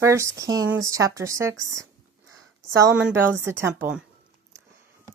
First Kings chapter 6. Solomon builds the temple.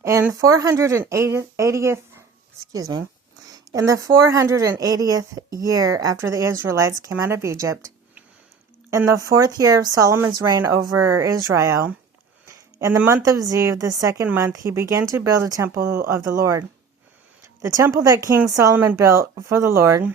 In the 480th year after the Israelites came out of Egypt, in the 4th year of Solomon's reign over Israel, in the month of Ziv, the 2nd month, he began to build a temple of the Lord. The temple that King Solomon built for the Lord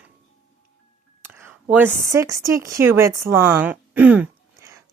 was 60 cubits long,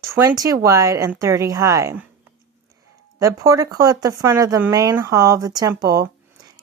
20 wide, and 30 high. The portico at the front of the main hall of the temple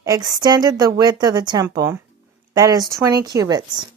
extended the width of the temple, that is 20 cubits,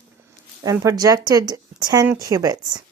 and projected 10 cubits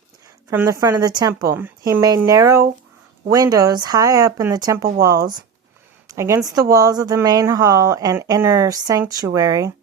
from the front of the temple. He made narrow windows high up in the temple walls. Against the walls of the main hall and inner sanctuary,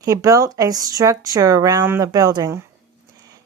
he built a structure around the building,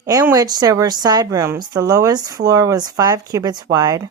in which there were side rooms. The lowest floor was 5 cubits wide,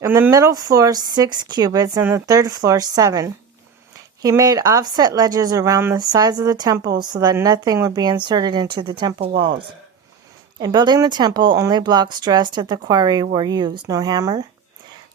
and the middle floor 6 cubits, and the third floor 7. He made offset ledges around the sides of the temple so that nothing would be inserted into the temple walls. In building the temple, only blocks dressed at the quarry were used. No hammer,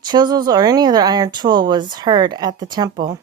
chisels, or any other iron tool was heard at the temple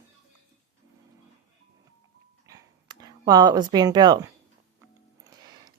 while it was being built.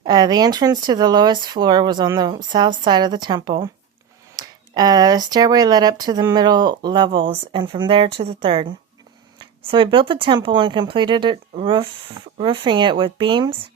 The entrance to the lowest floor was on the south side of the temple. The stairway led up to the middle levels, and from there to the third. So he built the temple and completed it, roofing it with beams,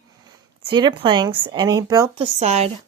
cedar planks, and he built the side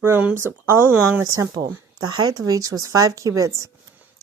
rooms all along the temple. The height of each was 5 cubits,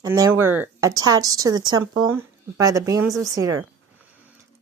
and they were attached to the temple by the beams of cedar.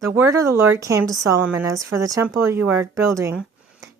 The word of the Lord came to Solomon, "As for the temple you are building,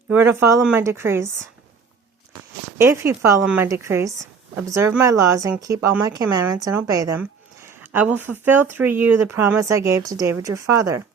you are to follow my decrees. If you follow my decrees, observe my laws, and keep all my commandments and obey them, I will fulfill through you the promise I gave to David your father,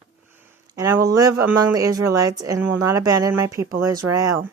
and I will live among the Israelites and will not abandon my people Israel."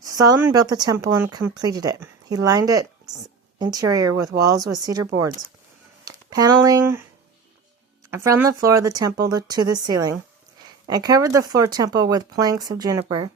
So Solomon built the temple and completed it. He lined its interior with walls with cedar boards, paneling from the floor of the temple to the ceiling, and covered the floor temple with planks of juniper.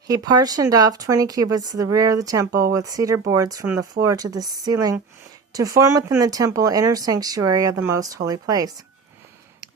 He partitioned off 20 cubits to the rear of the temple with cedar boards from the floor to the ceiling to form within the temple inner sanctuary of the most holy place.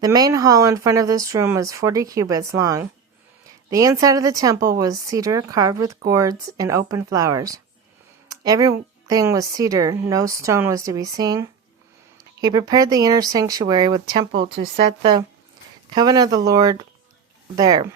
The main hall in front of this room was 40 cubits long. The inside of the temple was cedar carved with gourds and open flowers. Everything was cedar, no stone was to be seen. He prepared the inner sanctuary with temple to set the covenant of the Lord there.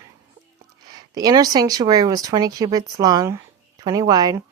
The inner sanctuary was 20 cubits long, 20 wide,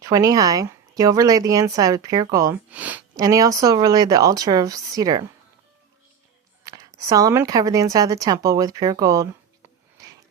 20 high. He overlaid the inside with pure gold, and he also overlaid the altar of cedar. Solomon covered the inside of the temple with pure gold,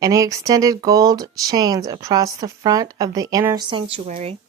and he extended gold chains across the front of the inner sanctuary,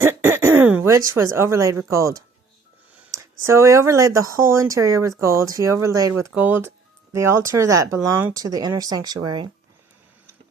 which was overlaid with gold. So he overlaid the whole interior with gold. He overlaid with gold the altar that belonged to the inner sanctuary.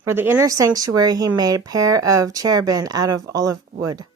For the inner sanctuary he made a pair of cherubim out of olive wood,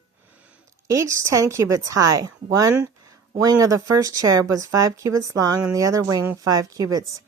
each 10 cubits high. One wing of the first cherub was 5 cubits long, and the other wing 5 cubits,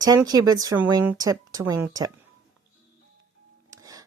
10 cubits from wingtip to wingtip.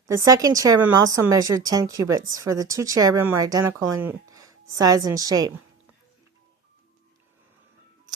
The second cherubim also measured 10 cubits, for the 2 cherubim were identical in size and shape.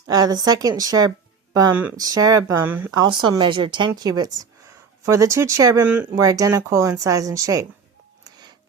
The second cherubim also measured 10 cubits, for the 2 cherubim were identical in size and shape.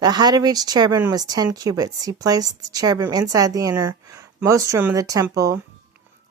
The height of each cherubim was 10 cubits. He placed the cherubim inside the innermost room of the temple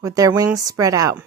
with their wings spread out.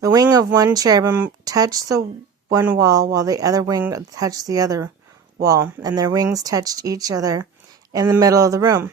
The wing of one cherubim touched the one wall, while the other wing touched the other wall, and their wings touched each other in the middle of the room.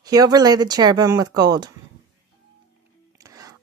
He overlaid the cherubim with gold.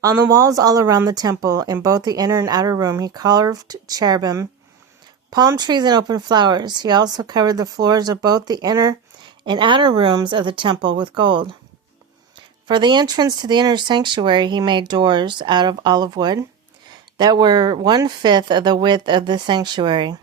On the walls all around the temple, in both the inner and outer room, he carved cherubim, palm trees, and open flowers. He also covered the floors of both the inner and outer rooms of the temple with gold. For the entrance to the inner sanctuary, he made doors out of olive wood that were 1/5 of the width of the sanctuary.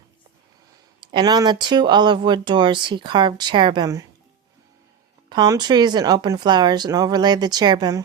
And on the 2 olive wood doors he carved cherubim, palm trees, and open flowers, and overlaid the cherubim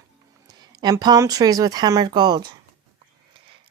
and palm trees with hammered gold.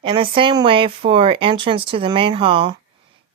In the same way, for entrance to the main hall,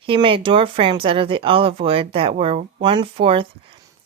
He made door frames out of the olive wood that were 1/4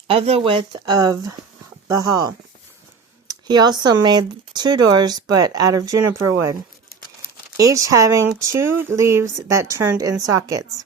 of the width of the hall. He also made 2 doors, but out of juniper wood, each having 2 leaves that turned in sockets.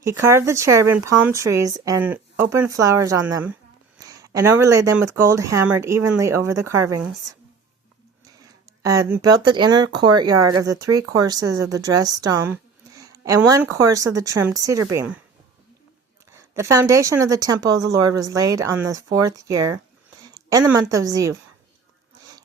He carved the cherubim palm trees and opened flowers on them, and overlaid them with gold hammered evenly over the carvings. And built the inner courtyard of the 3 courses of the dressed dome, and 1 course of the trimmed cedar beam. The foundation of the temple of the Lord was laid on the 4th year, in the month of Ziv.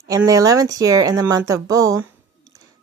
In the 11th year, in the month of Bul,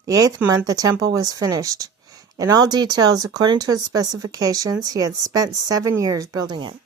the 8th month, the temple was finished. In all details, according to its specifications, he had spent 7 years building it.